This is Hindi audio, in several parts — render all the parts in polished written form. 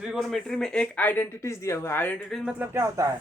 ट्रिगोनोमेट्री में एक आइडेंटिटीज दिया हुआ है। आइडेंटिटीज मतलब क्या होता है?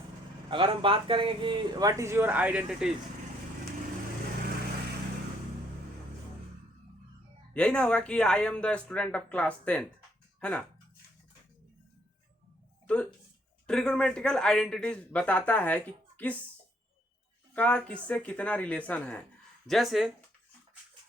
अगर हम बात करेंगे कि व्हाट इज योर आइडेंटिटीज, यही ना होगा कि I am the student of class 10th, है ना? तो ट्रिगोनोमेट्रिकल आइडेंटिटीज बताता है कि किस का किससे कितना रिलेशन है। जैसे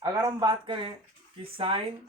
अगर हम बात करें कि sine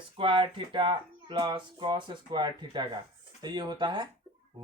square theta plus cos square theta का, तो ये होता है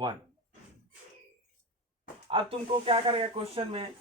1। अब तुमको क्या करेगा क्वेश्चन में,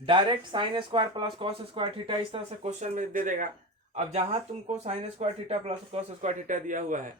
direct sine square plus cos square theta इस तरह से क्वेश्चन में दे देगा। अब जहां तुमको sine square theta plus cos square theta दिया हुआ है,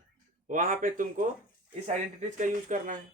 वहां पे तुमको इस आइडेंटिटीज का यूज करना है,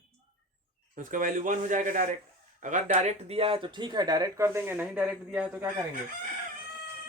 उसका वैल्यू 1 हो जाएगा डायरेक्ट। अगर डायरेक्ट दिया है तो ठीक है, डायरेक्ट कर देंगे, नहीं डायरेक्ट दिया है तो क्या करेंगे।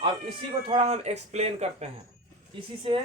अब इसी को थोड़ा हम एक्सप्लेन करते हैं। इसी से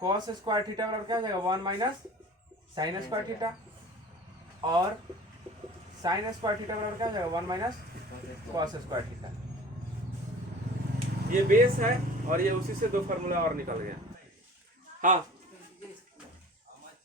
कॉस स्क्वायर थीटा बराबर क्या हो जाएगा, 1 माइनस साइन स्क्वायर थीटा, और साइन स्क्वायर थीटा बराबर क्या हो जाएगा, 1 माइनस कॉस स्क्वायर थीटा। ये बेस है और ये उसी से दो फार्मूला और निकल गया। हाँ,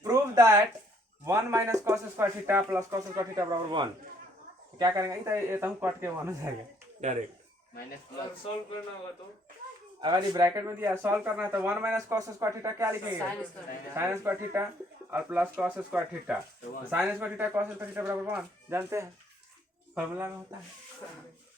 prove that 1 minus cos square theta plus cos square theta बराबर 1। क्या करेंगे, ये तो हम कट के 1 हो जाएगा डायरेक्ट। माइनस सॉल्व करना होगा तो अगर ये ब्रैकेट में दिया सॉल्व करना है तो 1 माइनस कॉस स्क्वायर थीटा क्या लिखेंगे, साइन स्क्वायर थीटा, और plus cos square theta. Sine square theta cos square theta बराबर 1 जानते हैं, फार्मूला में होता है।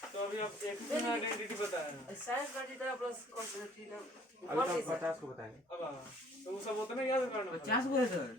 तो अभी आप एक आइडेंटिटी बता रहे हैं, sine square theta plus cos theta. अभी तो 50 को बताएंगे। अब तो वो सब उतना याद करना, 50 को है सर।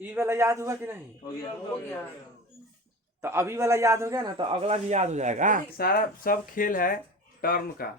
ई वाला याद हुआ कि नहीं? हो गया। तो अभी वाला याद हो गया ना, तो अगला भी याद हो जाएगा। सारा सब खेल है टर्म का,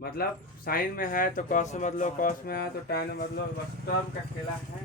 मतलब साइन में है तो कॉस में बदलो, कॉस में है तो tan में बदलो, बस टर्म का खेला है।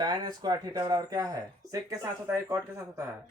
tan स्क्वायर थीटा बराबर क्या है, सेक के साथ होता है, कॉट के साथ होता है।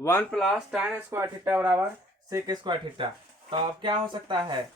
One plus tan square theta बराबर सेक स्क्वायर थीटा। तो अब क्या हो सकता है,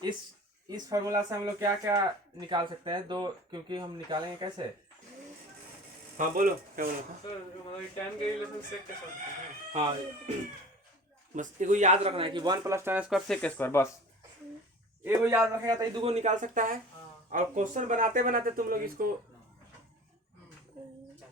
इस फॉर्मूला से हम लोग क्या क्या निकाल सकते हैं, दो, क्योंकि हम निकालेंगे कैसे। हाँ बोलो, क्या बोलो tan के रिलेशन सेक के साथ। हाँ, बस एगो याद रखना है कि 1 plus tan square sec square, बस एगो याद रखेगा तो ये दो निकाल सकता है। और क्वेश्चन बनाते बनाते तुम लोग इसको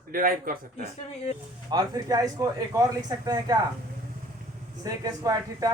डिराइव कर सकते हैं। और फिर क्या इसको एक और लिख सकते हैं क्या, sec square theta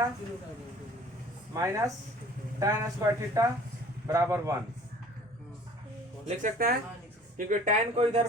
minus tan square theta बराबर 1 लिख सकते हैं, क्योंकि tan को इधर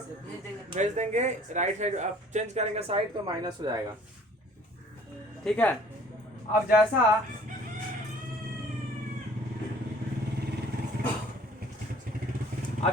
भेज देंगे राइट साइड, अब चेंज करेंगे साइड तो माइनस हो जाएगा। ठीक है, अब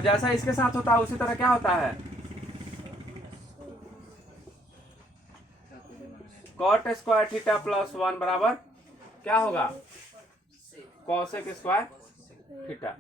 जैसा इसके साथ होता है उसी तरह क्या होता है, कॉट स्क्वायर थीटा प्लस 1 बराबर क्या होगा, कॉसेक स्क्वायर थीटा।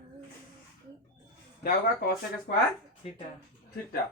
क्या होगा, कॉसेक स्क्वायर थीटा।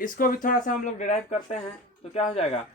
इसको भी थोड़ा सा हम लोग डिराइव करते हैं तो क्या हो जाएगा,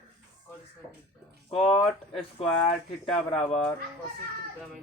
कॉट स्क्वायर थीटा बराबर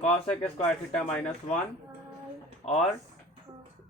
कॉसेक स्क्वायर थीटा माइनस 1 और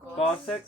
cosec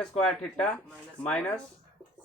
square theta minus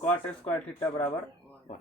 cot square theta बराबर 1।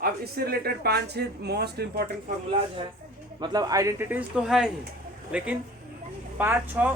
अब इससे रिलेटेड 5-6 मोस्ट इंपॉर्टेंट फार्मूलाज है, मतलब आइडेंटिटीज तो है ही, लेकिन 5-6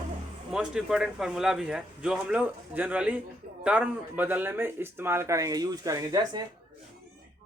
मोस्ट इंपॉर्टेंट फार्मूला भी है जो हम लोग जनरली टर्म बदलने में इस्तेमाल करेंगे, यूज करेंगे। जैसे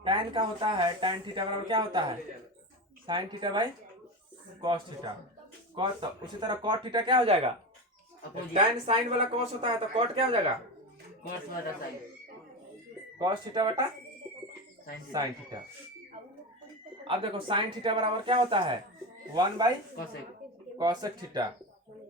tan का होता है, tan थीटा बराबर क्या होता है, sine theta by cos theta. Cot, तो उसी तरह कॉट थीटा क्या हो जाएगा, tan साइन वाला कॉस होता है तो कॉट क्या हो जाएगा, कॉस थीटा बटा साइन थीटा। अब देखो साइन थीटा बराबर क्या होता है, 1 by cosec theta.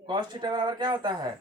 Cos theta बराबर क्या होता है,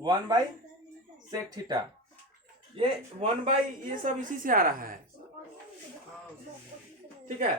1 बाई सेक थीटा। ये 1 बाई ये सब इसी से आ रहा है। ठीक है,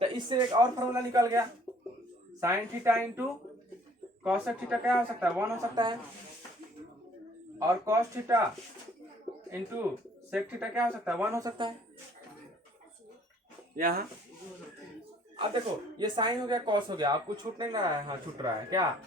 तो इससे एक और फॉर्मूला निकल गया, sine theta into cosec theta क्या हो सकता है, 1 हो सकता है, और cos theta into sec theta क्या हो सकता है, 1 हो सकता है यहाँ। अब देखो ये साइन हो गया, कॉस हो गया, आपको छूट नहीं रहा है, हाँ छूट रहा है क्या,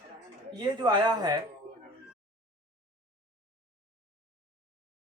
ये जो आया है